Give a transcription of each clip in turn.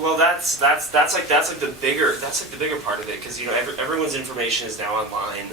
Well, that's like the bigger part of it, because everyone's information is now online.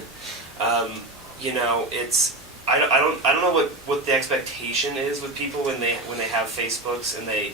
It's I don't know what the expectation is with people when they have Facebooks, and they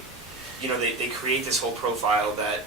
create this whole profile that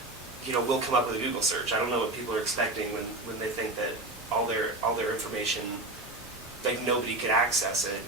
will come up with a Google search. I don't know what people are expecting when they think that all their information, like, nobody could access it.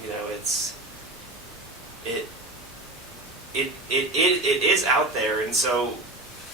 It is out there, and so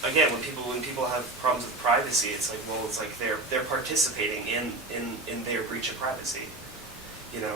again, when people have problems with privacy, it's like they're participating in their breach of privacy.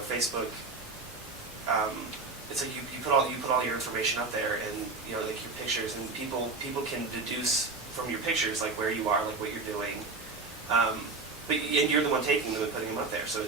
Facebook. It's like you put all your information up there, and like your pictures, and people can deduce from your pictures like where you are, like what you're doing. And you're the one taking them and putting them up there, so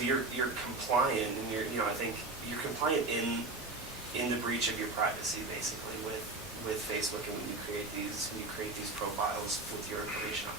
you're compliant, and I think you're compliant in the breach of your privacy, basically, with Facebook, and when you create these profiles with your information on.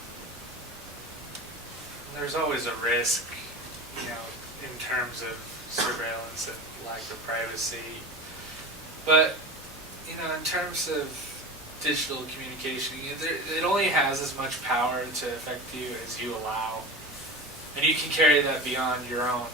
There's always a risk, in terms of surveillance and lack of privacy, but in terms of digital communication, it only has as much power to affect you as you allow, and you can carry that beyond your own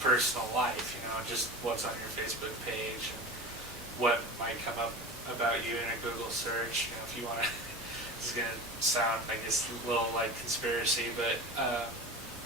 personal life, just what's on your Facebook page and what might come up about you in a Google search. If you want to, this is going to sound, I guess, a little like conspiracy, but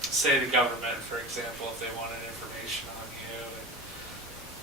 say the government, for example, if they wanted information on you, and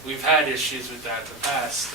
we've had issues with that in the past.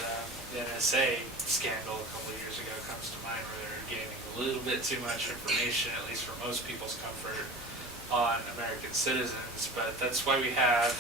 The NSA scandal a couple of years ago comes to mind, where they're gaining a little bit too much information, at least for most people's comfort, on American citizens. But that's why we have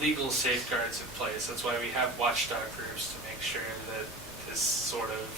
legal safeguards in place. That's why we have watchdog groups, to make sure that this sort of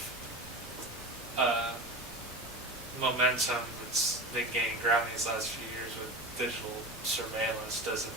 momentum that's been gaining ground these last few years with digital surveillance doesn't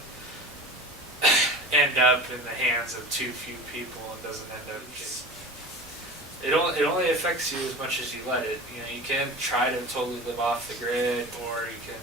end up in the hands of too few people, and doesn't end up just... It only affects you as much as you let it. You can try to totally live off the grid, or you can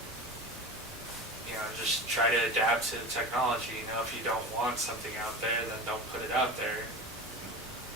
just try to adapt to the technology. If you don't want something out there, then don't put it out there.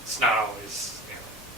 It's not always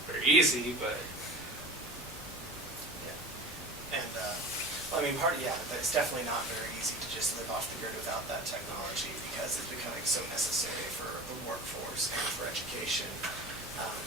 very easy, but and but it's definitely not very easy to just live off the grid without that technology, because it's becoming so necessary for the workforce and for education.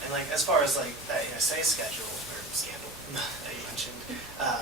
And as far as that NSA schedule or scandal that you mentioned,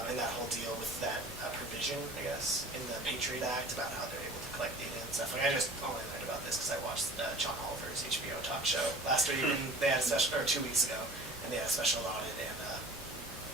and that whole deal with that provision, I guess, in the Patriot Act about how they're able to collect data and stuff. I just only learned about this because I watched John Oliver's HBO talk show last week, and they had a special, or 2 weeks ago, and they had a special on it, and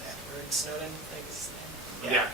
Edward Snowden, I think is his name. yeah.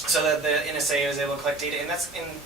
So that the NSA is able to collect data, and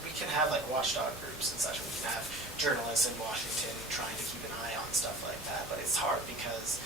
we can have watchdog groups and such. We can have journalists in Washington trying to keep an eye on stuff like that, but it's hard because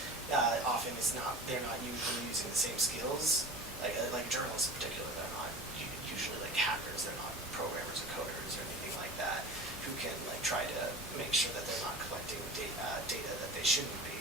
often they're not usually using the same skills. Like journalists in particular, they're not usually hackers. They're not programmers or coders or anything like that, who can try to make sure that they're not collecting data that they shouldn't be.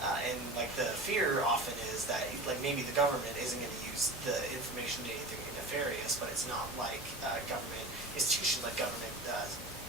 And the fear often is that maybe the government isn't going to use the information to anything nefarious, but it's not like government institutions, like government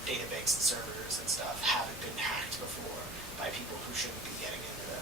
databanks and servers and stuff haven't been hacked before by people who shouldn't be getting into them.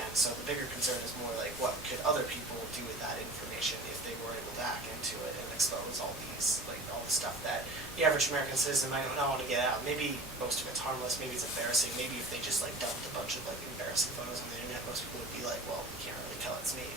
And so the bigger concern is more what could other people do with that information if they were able to hack into it and expose all these all the stuff that the average American citizen might not want to get out. Maybe most of it's harmless, maybe it's embarrassing, maybe if they just dumped a bunch of embarrassing photos on the internet, most people would be like, well, you can't really tell it's me.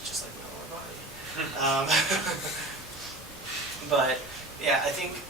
It's just my lower body. But yeah, I think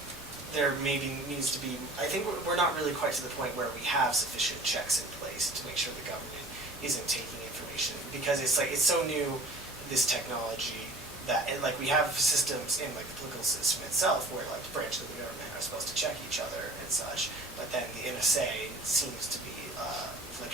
there maybe needs to be, I think we're not really quite to the point where we have sufficient checks in place to make sure the government isn't taking information, because it's so new, this technology, that we have systems in the political system itself where the branches of the government are supposed to check each other and such, but then the NSA seems to be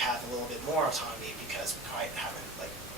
have a little bit more autonomy, because we quite haven't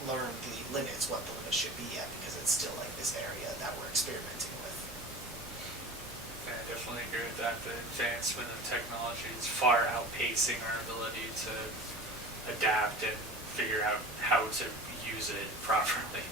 learned the limits, what the limits should be yet, because it's still this area that we're experimenting with. I definitely agree with that. The advancement in technology is far outpacing our ability to adapt and figure out how to use it properly.